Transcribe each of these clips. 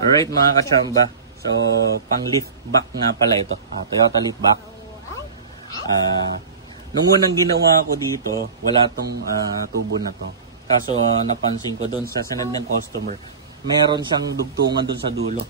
Alright mga kachamba. So, pang lift back nga pala ito. Toyota lift back. Nung unang ginawa ko dito, wala tong tubo na to. Kaso napansin ko doon sa sinad ng customer, meron siyang dugtungan doon sa dulo.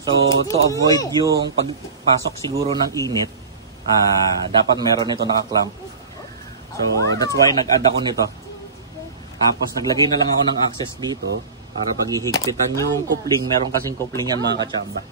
So, to avoid yung pagpasok siguro ng init, dapat meron ito nakaklamp. So, that's why nag-add ako nito. Tapos, naglagay na lang ako ng access dito para paghihigpitan yung coupling. Meron kasing coupling yan mga kachamba.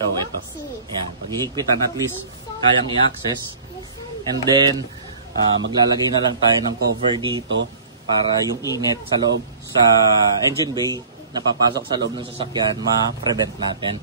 So, ito. Ayan, paghihigpitan at least kayang i-access. And then, maglalagay na lang tayo ng cover dito para yung init sa loob sa engine bay na papasok sa loob ng sasakyan ma-prevent natin.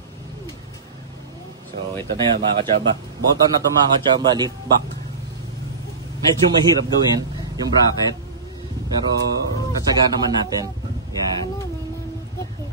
So, ito na yan mga kachamba. Button na ito mga kachamba, lift back. Medyo mahirap gawin yung bracket. Pero, tatsaga naman natin. Yan.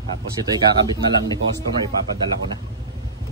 Tapos ito ikakabit na lang ni customer, ipapadala ko na.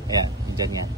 Ayan, dyan yan.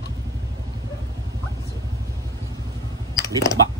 Lift back.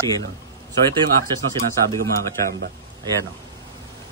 Sige no. So ito yung access na sinasabi ko mga kachamba. Ayan o.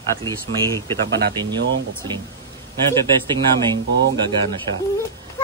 At least may higpitan pa natin yung coupling. Ngayon testing namin kung gagana siya.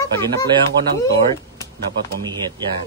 Pag in-applyan ko ng torque, dapat pumihit. Yan.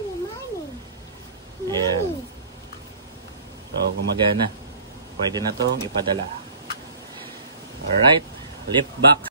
Ayan. So gumagana. Pwede na itong ipadala. Alright. Lift back.